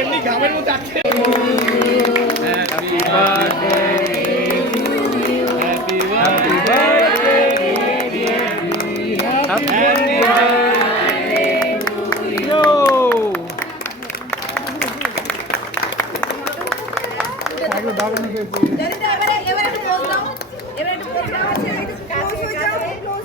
এমনি ঘামের মধ্যে আটকে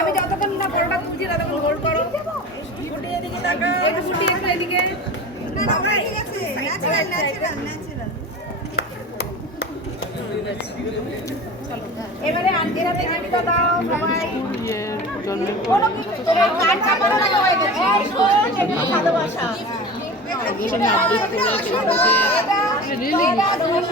আমি যতক্ষণ না পরোটা তুলছি ততক্ষণ হোল্ড করো। ফুটি এদিকে তাকাও, একটু ফুটি একটু এদিকে। এবারে আন্টির হাতে গিফটটা দাও সবাই। কোনো কিছু তোরা কান কাপানো না হয়ে গেছে। এই শোন, এটা ভালোবাসা।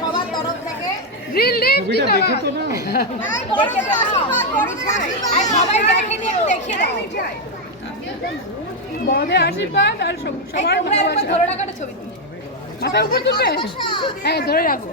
সবার তরফ থেকে সবাই দেখেনি, দেখে দাও। বড়দের আশীর্বাদ আর সবার ভালোবাসা। ধরে রাখাটা ছবি তুলি। মাথার উপর তুলবে? হ্যাঁ, ধরে রাখো।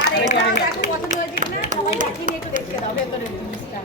আর এটা দেখো পছন্দ হয়েছে কিনা, সবাই দেখিনি একটু দেখিয়ে দাও ভেতরের জিনিসটা।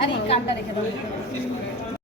আর এই কার্ডটা রেখে দাও।